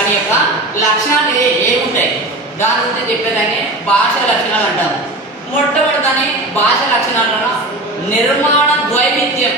దాని యొక్క లక్షణాలు ఏముంటాయి దాని గురించి చెప్పేదాన్ని భాష లక్షణాలు అంటాము. మొట్టమొదటి దాని భాష లక్షణాలను నిర్మాణ ద్వైవిధ్యం.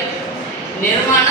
నిర్మాణ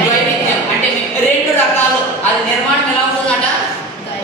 ద్వైవిధ్యం అంటే రెండు రకాలు. అది నిర్మాణం ఎలా ఉంటుందంట,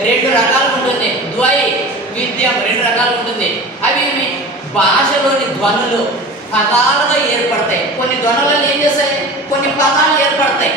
రెండు రకాలు ఉంటుంది. ద్వైవిధ్యం రెండు రకాలు ఉంటుంది. అవి భాషలోని ధ్వనులు పదాలుగా ఏర్పడతాయి. కొన్ని ధ్వనులలో ఏం చేస్తాయి, కొన్ని పదాలు ఏర్పడతాయి.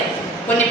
కొన్ని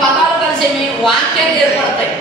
పదాలు కలిసి వాక్యాలు ఏర్పడతాయి.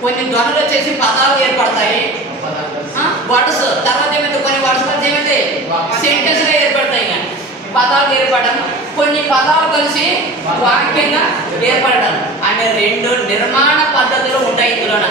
కొన్ని ధ్వనులు వచ్చేసి పదాలు ఏర్పడతాయి. వర్డ్స్ తర్వాత ఏమైతే కొన్ని వర్డ్స్ కలిసి ఏమైతే సెంటెన్స్గా ఏర్పడతాయి. పదాలు ఏర్పడడం, కొన్ని పదాలు కలిసి వాక్యంగా ఏర్పడడం అనే రెండు నిర్మాణ పద్ధతులు ఉంటాయి ఇందులోన.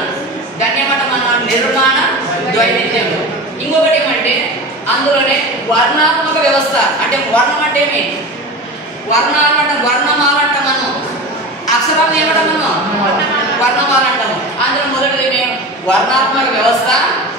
దాన్ని ఏమంటాం మనం, నిర్మాణ ద్వైవిధ్యం. ఇంకొకటి ఏమంటే అందులోనే వర్ణాత్మక వ్యవస్థ. అంటే వర్ణం అంటే ఏమి, వర్ణాలు అంటాం, వర్ణమాల అంటాం. మనం అక్షరాలు ఏమంటాం, మనం వర్ణమాల అంటాము. అందులో మొదటిది వర్ణాత్మక వ్యవస్థ,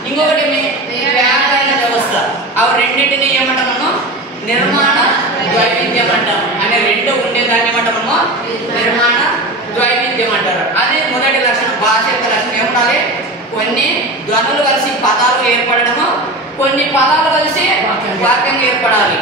ఇంకొకటి వ్యాకరణ వ్యవస్థ. అవి రెండింటినీ ఏమంటాం మనం, నిర్మాణ ద్వైవిధ్యం అంటాం. అనే రెండు ఉండేదాన్ని ఏమంటాము, నిర్మాణ ద్వైవిధ్యం అంటారు. అదే మొదటి లక్షణం. భాష యొక్క లక్షణం ఏముండాలి, కొన్ని ధ్వనులు కలిసి పదాలు ఏర్పడము, కొన్ని పదాలు కలిసి వాక్యంగా ఏర్పడాలి.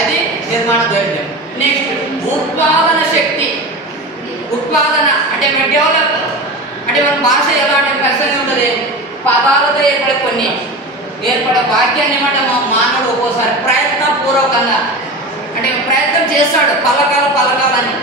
అది నిర్మాణ ద్వైవిధ్యం. నెక్స్ట్ ఉత్పాదన శక్తి. ఉత్పాదన అంటే డెవలప్. అంటే మన భాష ఎలా అంటే ఖచ్చితంగా ఉంటుంది, పదాలతో ఏర్పడే వాక్యాన్ని ఏమంటాము, మానవుడు ఒక్కోసారి ప్రయత్నపూర్వకంగా అంటే ప్రయత్నం చేస్తాడు, పలకాలని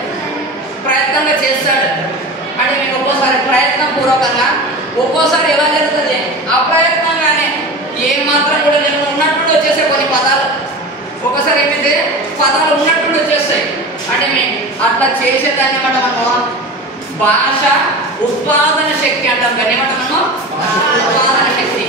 ప్రయత్నంగా చేస్తాడు. అంటే మీకు ఒక్కోసారి ప్రయత్నపూర్వకంగా, ఒక్కోసారి ఎలా జరుగుతుంది అప్రయత్నంగానే ఏమాత్రం కూడా నేను ఉన్నట్టు వచ్చేసాయి కొన్ని పదాలు. ఒక్కోసారి ఏమైతే పదాలు ఉన్నట్టు వచ్చేస్తాయి. అంటే అట్లా చేసేదాన్ని ఏమంటాము భాష ఉత్పాదన శక్తి అంటాం. కానీ ఏమంటాము ఉత్పాదన శక్తి.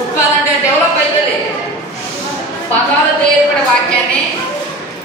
ఉత్పాదన అంటే డెవలప్ అవుతుంది. పదాలతో ఏర్పడే వాక్యాన్ని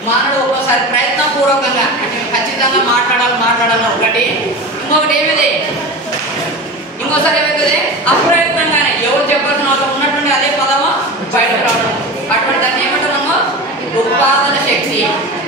మానవుడు ఒక్కోసారి ప్రయత్నపూర్వకంగా అంటే ఖచ్చితంగా మాట్లాడాలి ఒకటి. ఇంకొకటి ఇంకోసారి ఏమవుతుంది అప్రయత్నంగానే ఎవరు చెప్పాల్సిన వాళ్ళు ఉన్నట్టుండి అదే పదము బయటకు రావడం. అటువంటి దాన్ని ఏమంటాము ఉత్పాదన శక్తి.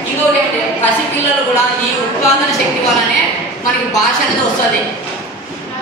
ఇంకొకటి ఏమిటి, పసిపిల్లలు కూడా ఈ ఉత్పాదన శక్తి వల్లనే మనకి భాష అనేది వస్తుంది.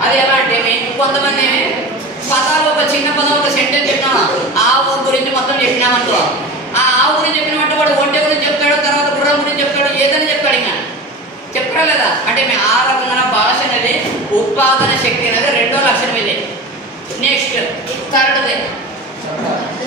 అది ఎలా అంటే కొంతమంది పదాలు ఒక చిన్న పదం ఒక సెంటెన్స్ చెప్పినామా, ఆవు గురించి మొత్తం చెప్పినామనుకో, ఆ ఆవు గురించి చెప్పినట్టు వాడు ఒంటె గురించి చెప్తాడు, తర్వాత గుర్రం గురించి చెప్తాడు, ఏదని చెప్తాడు. ఇంకా చెప్పరా లేదా అంటే ఆ రకంగా భాష అనేది ఉత్పాదన శక్తి అనేది రెండో లక్షణం ఇది. నెక్స్ట్ థర్డ్ది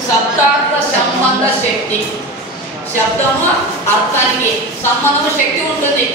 శబ్దార్థ సంబంధ శక్తి. శబ్దము అర్థానికి సంబంధము శక్తి ఉంటుంది.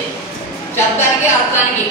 శబ్దానికి అర్థానికి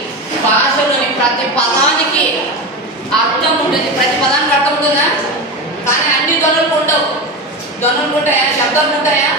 భాషలోని ప్రతి పదానికి అర్థం ఉంటుంది. ప్రతి పదానికి అర్థం ఉంటుందా, కానీ అన్ని ధ్వనులు ఉండవు. ధ్వనులు ఉంటాయా, శబ్దాలు ఉంటాయా,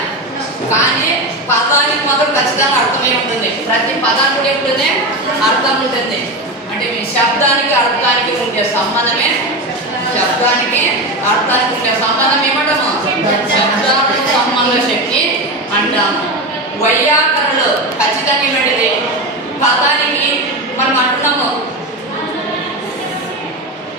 కానీ పదానికి మాత్రం ఖచ్చితంగా అర్థమే ఉంటుంది. ప్రతి పదానికి ఉంటుంది అర్థం ఉంటుంది. అంటే మీ శబ్దానికి అర్థానికి ఉండే సంబంధమే, శబ్దానికి అర్థానికి ఉండే సంబంధం ఏమంటాము శబ్దానికి సంబంధ శక్తి అంటాము. వైయాకరణలు ఖచ్చితంగా ఏమిటిది, పదానికి మనం అంటున్నాము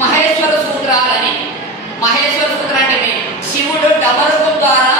మహేశ్వర సూత్రాలని. మహేశ్వర సూత్రం అంటే శివుడు డమరుకం ద్వారా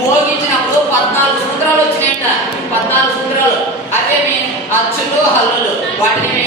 మోగించినప్పుడు 14 సూత్రాలు వచ్చినాయంట. 14 సూత్రాలు అవేమి అచ్చులు హల్లులు. వాటిని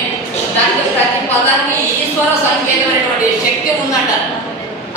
దానికి ప్రతి పదానికి ఈశ్వర సంకేతమైనటువంటి శక్తి ఉందంట.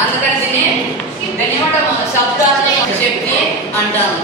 అందుకని దీన్ని ఏమంటాము శబ్దార్థ శక్తి అంటాము.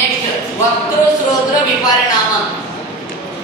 నెక్స్ట్ వక్తృ శ్రోత్ర విపరిణామం.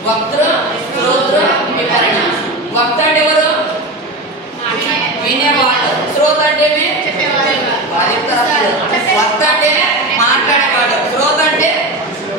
వక్తృ శ్రోత్ర విపరిణామం. వక్త అంటే ఎవరు, వినేవాడు. శ్రోత అంటే వక్త అంటే మాట్లాడేవాడు, శ్రోత అంటే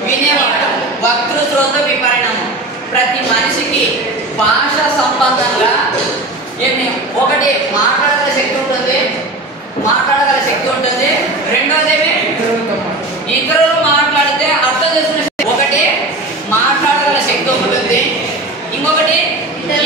వినేవాడు. వక్తృ శ్రోత విపరిణామం. ప్రతి మనిషికి భాష సంబంధంగా ఒకటి మాట్లాడగల శక్తి ఉంటుంది. రెండోది ఇతరులు మాట్లాడితే అర్థం చేసుకునే ఒకటి మాట్లాడగల శక్తి ఉంటుంది. ఇంకొకటి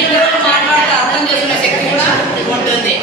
ఇతరులు మాట్లాడితే అర్థం చేసుకునే శక్తి కూడా ఉంటుంది.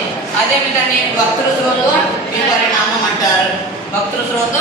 అదే విధంగా వక్తృ శ్రోత విపరిణామం అంటారు. వక్తృ శ్రోత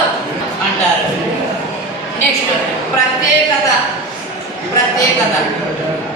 అంటారు. నెక్స్ట్ ప్రత్యేకత.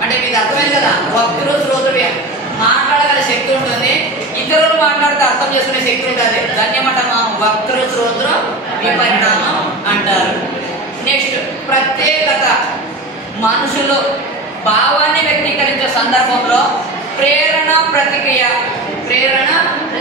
అంటే మీకు అర్థమైంది కదా, వక్తృ శ్రోత మాట్లాడగల శక్తి ఉంటుంది, ఇతరులు మాట్లాడితే అర్థం చేసుకునే శక్తి ఉంటుంది. దాన్ని ఏమంటామా వక్తృ శ్రోత విపరిణామం అంటారు. నెక్స్ట్ ప్రత్యేకత. మనుషులు భావాన్ని వ్యక్తీకరించే సందర్భం ప్రతిక్రియ. ప్రేరణ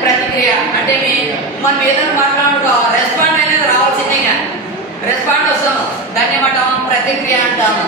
ప్రతిక్రియ అంటే మనం ఏదైనా మాట్లాడుకో రెస్పాండ్ అనేది రావాల్సిందే. రెస్పాండ్ వస్తాము, దాన్ని ఏమంటాము ప్రతిక్రియ అంటాము.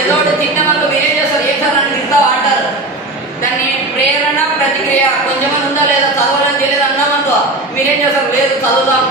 ఏదో తిన్నమనుకో మీరేం చేస్తారు, ఏం సార్ అని తింటావా అంటారు. దాన్ని ప్రేరణ ప్రతిక్రియ. కొంచెమని ఉందా లేదా చదవాలని తెలియదు అన్నామనుకో మీరేం చేస్తారు, లేదు చదువుతాం.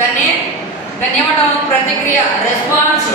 దాన్ని ఏమంటాము ప్రతిక్రియ రెస్పాన్స్.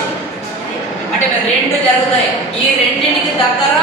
అంటే రెండు జరుగుతాయి, ఈ రెండింటికి దగ్గర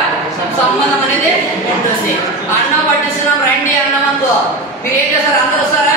సంబంధం అనేది ఉంటుంది. అన్నం పట్టిస్తున్నాం రండి అన్నం అనుకో మీరేం చేస్తారు, అందరు వస్తారా?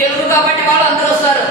తెలుగు కాబట్టి వాళ్ళు అందరూ వస్తారు.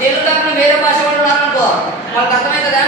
తెలుగు కాకుండా వేరే భాష వాళ్ళు ఉన్నారనుకో వాళ్ళకి అర్థమవుతుందా?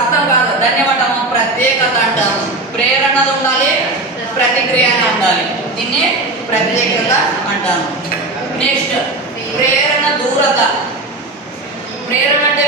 అర్థం కాదు. దాన్ని ఏమంటాము ప్రత్యేకత అంటాము. ప్రేరణ ఉండాలి, ప్రతిక్రియ ఉండాలి. దీన్ని ప్రత్యేకత అంటాము. నెక్స్ట్ ప్రేరణ దూరత. ప్రేరణ అంటే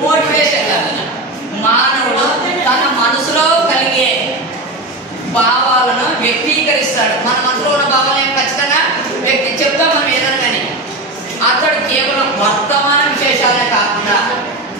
మోటివేషన్ కాదు. మానవుడు తన మనసులో కలిగే భావాలను వ్యక్తీకరిస్తాడు. మన మనసులో ఉన్న భావాలను ఖచ్చితంగా వ్యక్తి చెప్తాం మనం ఏదైనా కానీ. అతడు కేవలం వర్తమాన విశేషాలే కాకుండా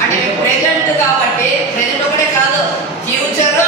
అంటే ప్రెజెంట్ కాబట్టి ప్రెజెంట్ ఒకటే కాదు, ఫ్యూచర్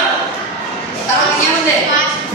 తర్వాత ఏముంది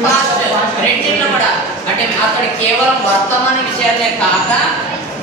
పాస్ట్ రెండింటిలో కూడా. అంటే అతడు కేవలం వర్తమాన విషయాలే కాక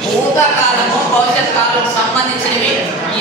భూతకాలము భవిష్యత్ కాలకు సంబంధించినవి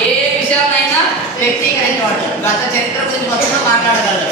ఏ విషయాలైనా వ్యక్తీకరించేవాడు. గత చరిత్ర గురించి మొత్తం మాట్లాడగలడు,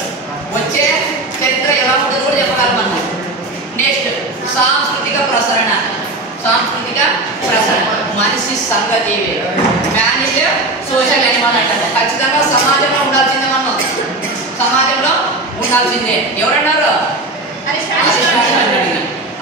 వచ్చే చరిత్ర ఎలా ఉంటుందో కూడా చెప్పగలం మనం. నెక్స్ట్ సాంస్కృతిక ప్రసరణ. సాంస్కృతిక ప్రసరణ మనిషి సంగతీవి. మేనేజ్ సోషల్ యానిమల్ అంటారు. ఖచ్చితంగా సమాజంలో ఉండాల్సిందే, మనం సమాజంలో ఉండాల్సిందే. ఎవరన్నారు?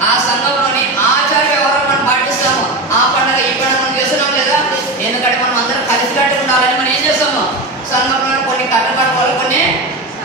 ఆ సంఘంలోని ఆచార వ్యవహారం మనం పాటిస్తాము. ఆ పండుగ ఈ పండుగ మనం చేస్తున్నాం లేదా? ఎందుకంటే మనం అందరం కలిసికట్టుగా ఉండాలని మనం ఏం చేస్తాము, సంఘంలో కొన్ని కట్టుబాటు కొన్ని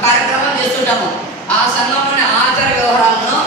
కార్యక్రమాలు చేస్తుంటాము. ఆ సంఘంలోని ఆచార వ్యవహారాలను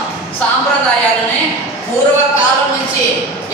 సాంప్రదాయాలని పూర్వకాలం నుంచి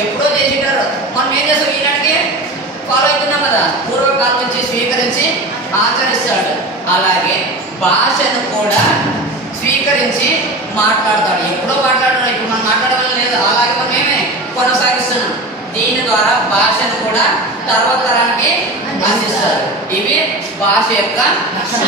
ఎప్పుడో చేసింటారు. మనం ఏం చేస్తాం, ఈనాటికి ఫాలో అవుతున్నాం కదా. పూర్వకాలం నుంచి స్వీకరించి ఆచరిస్తాడు. అలాగే భాషను కూడా స్వీకరించి మాట్లాడతాడు. ఎప్పుడో మాట్లాడుతున్నాడు, ఇప్పుడు మనం మాట్లాడడం లేదు. అలాగే మనం ఏమే కొనసాగిస్తున్నాం. దీని ద్వారా భాషను కూడా తర్వాత తరానికి అందిస్తారు. ఇవి భాష యొక్క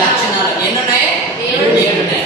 లక్షణాలు. ఎన్నున్నాయి? 7 ఉన్నాయి.